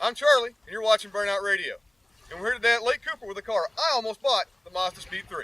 I'm Charlie, and you're watching Burnout Radio. And we're here today at Lake Cooper with a car I almost bought, the Mazda Speed3.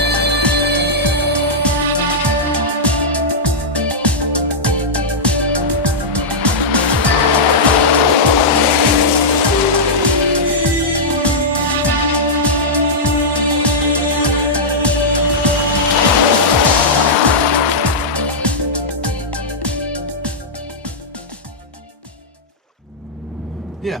Yeah,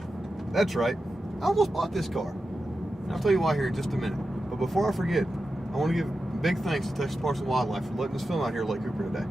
that's right. I almost bought this car. And I'll tell you why here in just a minute. But before I forget, I want to give big thanks to Texas Parks and Wildlife for letting us film out here at Lake Cooper today.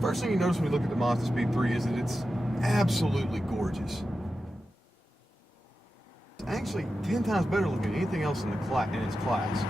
First thing you notice when you look at the Mazda Speed3 is that it's absolutely gorgeous. It's actually 10 times better looking than anything else in its class.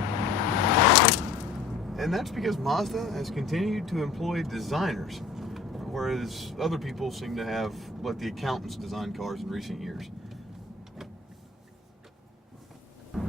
And that's because Mazda has continued to employ designers, whereas other people seem to have let the accountants design cars in recent years.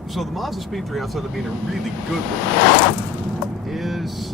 So the Mazda Speed3, outside of being a really good one, is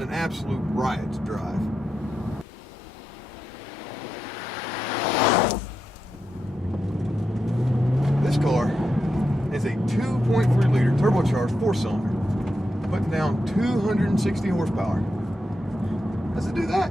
an absolute riot to drive. This car is a 2.3 liter turbocharged 4-cylinder, putting down 260 horsepower. How's it do that?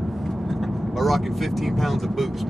By rocking 15 pounds of boost.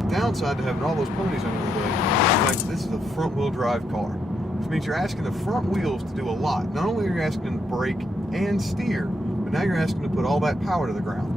The downside to having all those ponies under the hood is this is a front-wheel drive car, which means you're asking the front wheels to do a lot. Not only are you asking them to brake and steer, but now you're asking them to put all that power to the ground.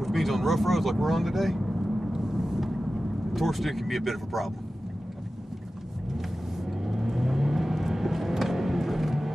Which means on rough roads like we're on today, torque steer can be a bit of a problem.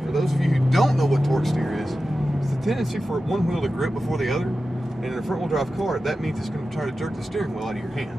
For those of you who don't know what torque steer is, it's the tendency for one wheel to grip before the other, and in a front-wheel drive car, that means it's going to try to jerk the steering wheel out of your hand.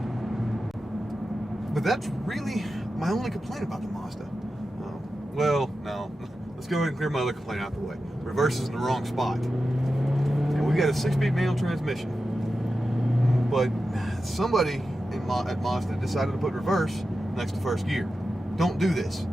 But that's really my only complaint about the Mazda. Well, no. Let's go ahead and clear my other complaint out the way. Reverse is in the wrong spot. And we've got a 6-speed manual transmission. But somebody at Mazda decided to put reverse next to first gear. Don't do this.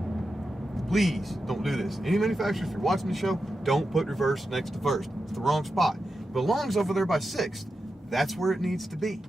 Please don't do this. Any manufacturer, if you're watching the show, don't put reverse next to first. It's the wrong spot. It belongs over there by 6th. That's where it needs to be.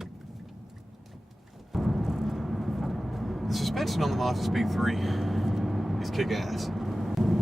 The suspension on the Mazda Speed3 is kick-ass.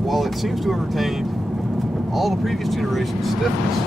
While it seems to have retained all the previous generation's stiffness,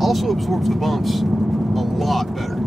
also absorbs the bumps a lot better.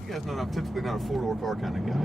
You guys know I'm typically not a 4-door car kind of guy.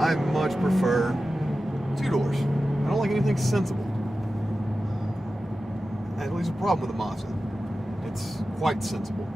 I much prefer 2 doors. I don't like anything sensible. That leaves a problem with the Mazda. It's quite sensible.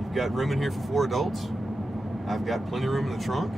You've got room in here for 4 adults. I've got plenty of room in the trunk.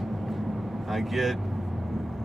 I get,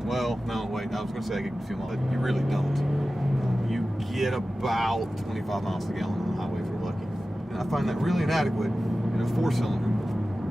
well, no, wait, I was going to say I get a few miles, but you really don't. You get about 25 miles a gallon on the highway if you're lucky. And I find that really inadequate in a 4-cylinder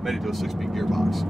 made it to a 6-speed gearbox.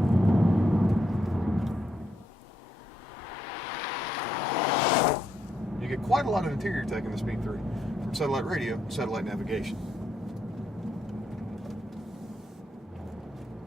You get quite a lot of interior tech in the Speed3, from satellite radio to satellite navigation.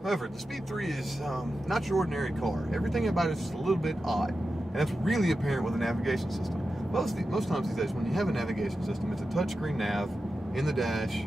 However, the Speed3 is not your ordinary car. Everything about it is just a little bit odd, and that's really apparent with the navigation system. Most times these days, when you have a navigation system, it's a touchscreen nav in the dash.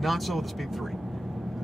Not so with the Speed3.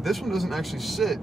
This one doesn't actually sit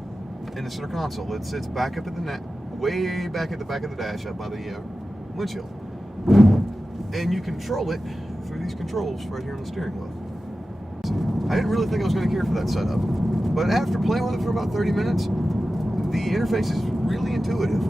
in the center console. It sits back up at the way back at the back of the dash, up by the windshield, and you control it through these controls right here on the steering wheel. I didn't really think I was going to care for that setup, but after playing with it for about 30 minutes, the interface is really intuitive.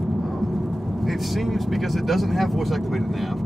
It seems, because it doesn't have voice activated nav,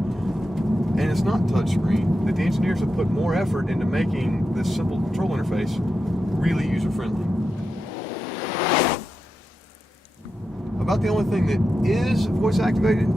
and it's not touchscreen, that the engineers have put more effort into making this simple control interface really user-friendly. About the only thing that is voice activated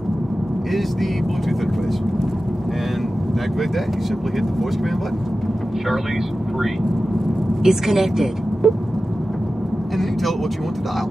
is the Bluetooth interface. And to activate that, you simply hit the voice command button. Charlie's 3 is connected. And then you tell it what you want to dial.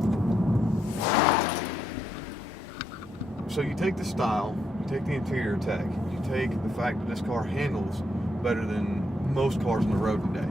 So you take the style, you take the interior tech, you take the fact that this car handles better than most cars on the road today.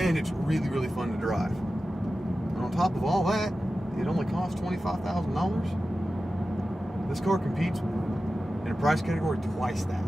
And it's really, really fun to drive. And on top of all that, it only costs $25,000. This car competes in a price category twice that.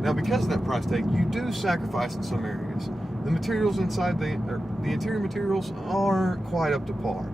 Now, because of that price tag, you do sacrifice in some areas. The materials inside the interior materials aren't quite up to par.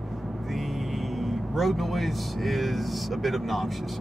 The road noise is a bit obnoxious.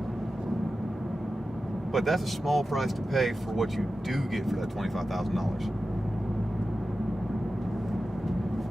But that's a small price to pay for what you do get for that $25,000.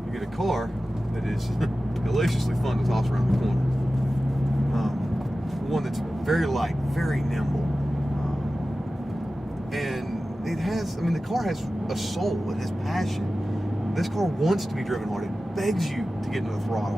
You get a car that is deliciously fun to toss around the corner. One that's very light, very nimble. And it has, the car has a soul, it has passion. This car wants to be driven hard. It begs you to get into the throttle.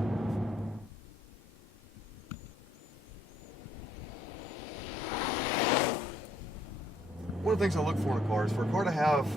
One of the things I look for in a car is for a car to have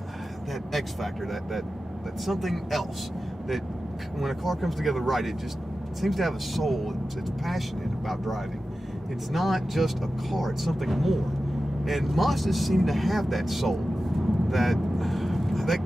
that X factor, that something else, that when a car comes together right, it just seems to have a soul. It's passionate about driving. It's not just a car, it's something more. And Mazdas seem to have that soul. That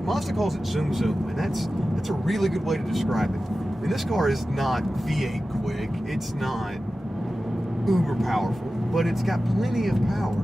Mazda calls it Zoom, and that's a really good way to describe it. And this car is not V8 quick, it's not uber powerful, but it's got plenty of power.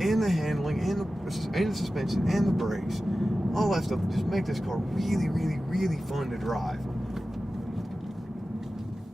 And the handling, and the suspension, and the brakes, all that stuff just make this car really, really, really fun to drive.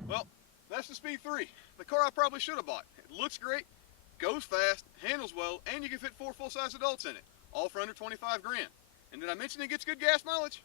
Well, that's the Speed3, the car I probably should have bought. It looks great, goes fast, handles well, and you can fit 4 full-size adults in it, all for under 25 grand. And did I mention it gets good gas mileage?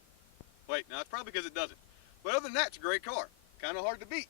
Wait, no, it's probably because it doesn't. But other than that, it's a great car. Kind of hard to beat,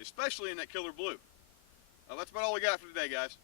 especially in that killer blue. That's about all we got for today, guys.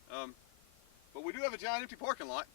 But we do have a giant empty parking lot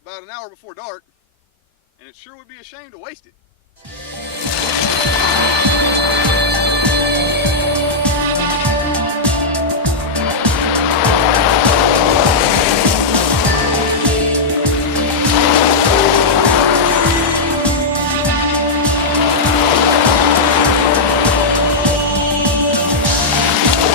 about an hour before dark, and it sure would be a shame to waste it.